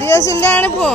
ଡିଏସ୍ଏଲ୍ ଆଣେ ପୁଅ।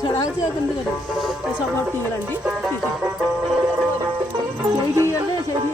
ଛଡ଼ା ହେଇଛି ଆଉ କେମିତି କରିବି ସବୁ ଭର୍ତ୍ତି ହେଇଗଲାଣି ସେଇଠି ଗଲେ ସେଇଠି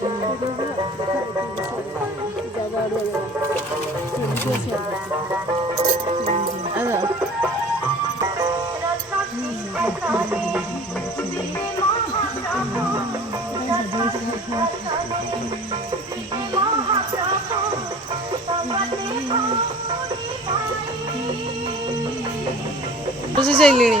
ରୋଷେଇ ସାରିଲିଣି।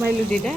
ମାଇଲୁ ଦିଟା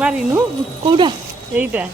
ମାରିନୁ କୋଉଟା ଏଇଟା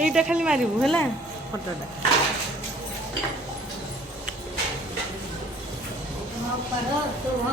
ଏଇଟା ଖାଲି ମାରିବୁ ହେଲା ଫଟୋଟା।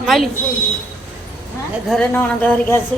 ମାଇଲି ଘରେ ନଣନ୍ଦ ହରିକା ଆସି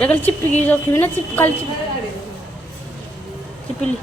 कल चिपकी रखी ना कल चिपली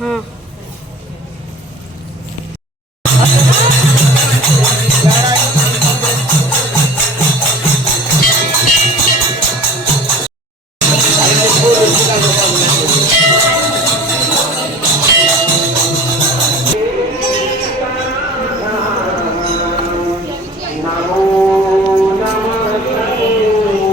हाँ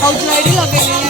ହଉଛି ଏଇଠି ଲଗେଇଲେଣି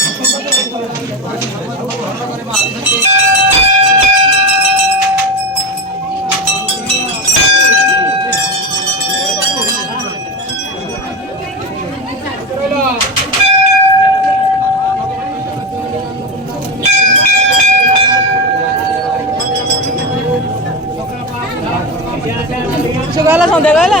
ଗଲା ସନ୍ଧ୍ୟା ଗଲା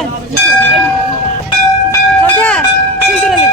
ସନ୍ଧ୍ୟା ସିନ୍ଦୁରଲି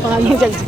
ଛାନି ଚାଲିଛି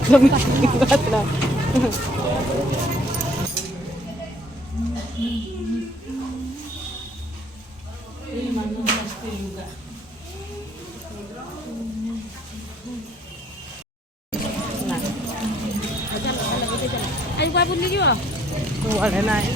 କୁଆଡ଼େ ନାହିଁ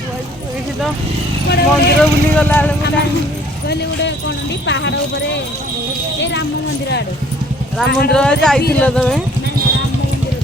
ଏଇଠି ତ ମନ୍ଦିର ବୁଲିଗଲା ବେଳକୁ କହିଲେ ଗୋଟେ କ'ଣ ପାହାଡ଼ ଉପରେ ଏ ରାମ ମନ୍ଦିର ଆଡ଼େ ରାମ ମନ୍ଦିର ଯାଇଥିଲ ତମେ ରାମ ମନ୍ଦିର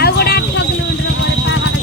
ଆଉ ଗୋଟେ 8 କିଲୋମିଟର ପରେ ପାହାଡ଼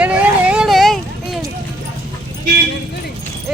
ଏଡ଼େ ଏଡ଼େ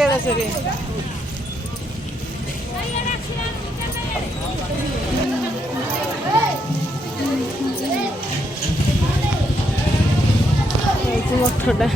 ଏଡ଼େ ସରି ମଠଟା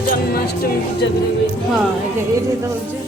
ଜନ୍ମାଷ୍ଟମୀ ପୂଜା କରିବେ ହଁ ଏଇଠି ତ ହଉଛି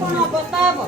କଣ ଅବସ୍ଥା ହବ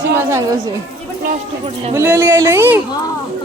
ସୀମା ସାଙ୍ଗ ସେ ବୁଲି ବୁଲି ଗାଇଲୁ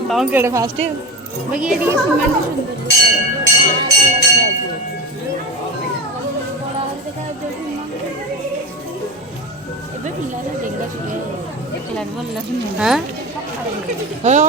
ତମ କେଡ଼େ ଫାଷ୍ଟ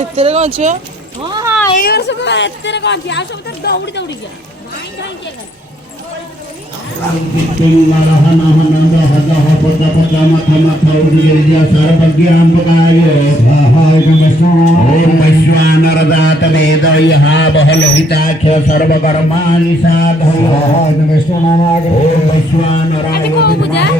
ଏତେରେ କ'ଣ ଝିଅ ହଁ ଏଇ ବର୍ଷ ଏତେରେ କ'ଣ ଅଛି ଆଉ ସବୁ ତ ଦୌଡ଼ି ଦୌଡ଼ିକା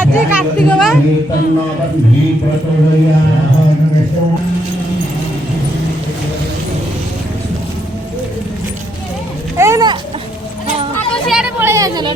ଆଜି କାର୍ତ୍ତିକ ବା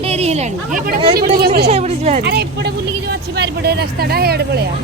ଡେରି ହେଲାଣି ଏପଟେ ବୁଲିକି ଯୋଉ ଅଛି ବାରିପଟେ ରାସ୍ତାଟା ହେଇଆଡେ ପଳେଇବା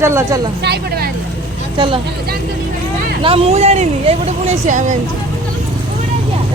ଚାଲ ଚାଲ ଚାଲ ନା ମୁଁ ଜାଣିନି ଏଇପଟେ ପୁଣି ଆସିବା ଆମେ ଜାଣିଛୁ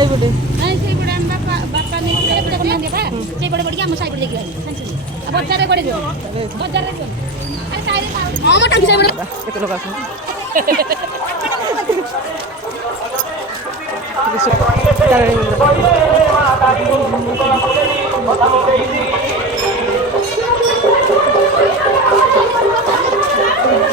ଏଇପଟେ ନାଇଁ ସେଇପଟେ ଆମ ବାପା ନେଇଥିଲେ ଏପଟେ କରୁନାହାନ୍ତି ବାପା ସେଇପଟେ ପଡ଼ିକି ଆମ ସାଇପଟେ ଦେଖିବା ଆଉ ବଜାରରେ କୁଆଡ଼େ ଯିବ ବଜାରରେ ଯିବ ଆରେ ସାଇରେ ହଁ ମୋ ଟାଙ୍କି ସେଇପଟେ କେତେ ଲୋକ ଆସନ୍ତି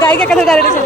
गाय क्या कथर गाड़ी से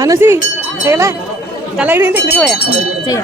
मानसी हेला चला इधर देख देखो या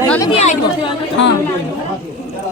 नले भी आइबो हां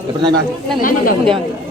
एपर नाही मान नहीं देखो देखा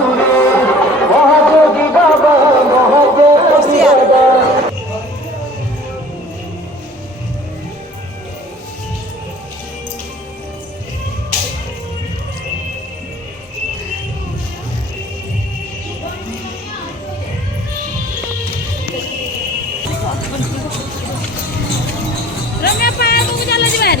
चलो जी बाहर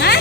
हां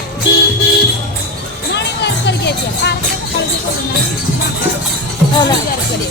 मॉर्निंग वॉक करके जा पार्क में सकाळ के करना होला वॉक करे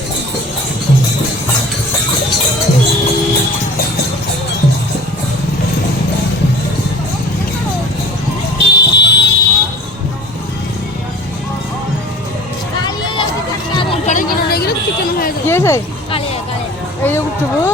ये से काले काले ए उठबो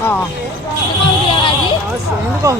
हां कौन दिया आजी सेन कोन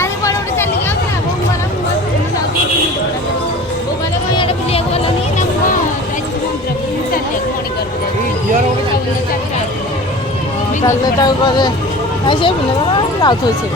आरे बड़ बड़ चल गया ना वो मरा वो वाले को यार बुलिया को नहीं ना वो राइस समुद्र को चल ले कोणी कर यार वो चल ले तो करे ऐसे भी ना लाउ थोई से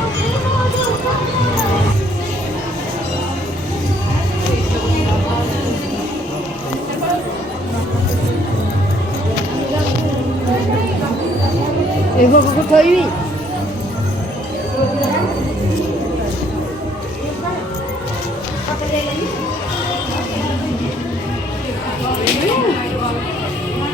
एगो को थोई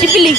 चिपली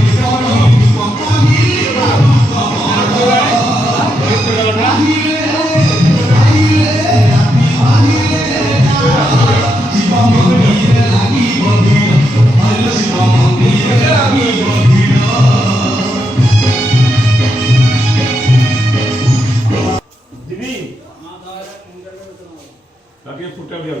Lagi putar dia.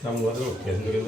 Kamu ada okey ni.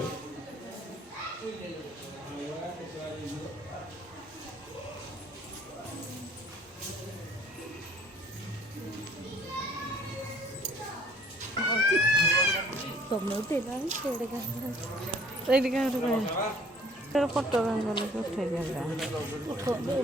तेरा फोटो बंगाल को उठा दिया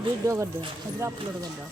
वीडियो कर दो अपलोड कर दो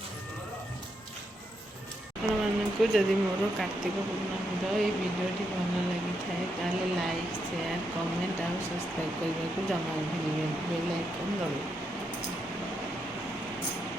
ଆପଣମାନଙ୍କୁ ଯଦି ମୋର କାର୍ତ୍ତିକ ପୂର୍ଣ୍ଣମୀର ଏଇ ଭିଡ଼ିଓଟି ଭଲ ଲାଗିଥାଏ ତାହେଲେ ଲାଇକ୍ ସେୟାର କମେଣ୍ଟ ଆଉ ସବସ୍କ୍ରାଇବ୍ କରିବାକୁ ଜମା ଭୁଲିବେନି ବେଲ୍ ଆଇକନ୍ ଦବାଇବେ।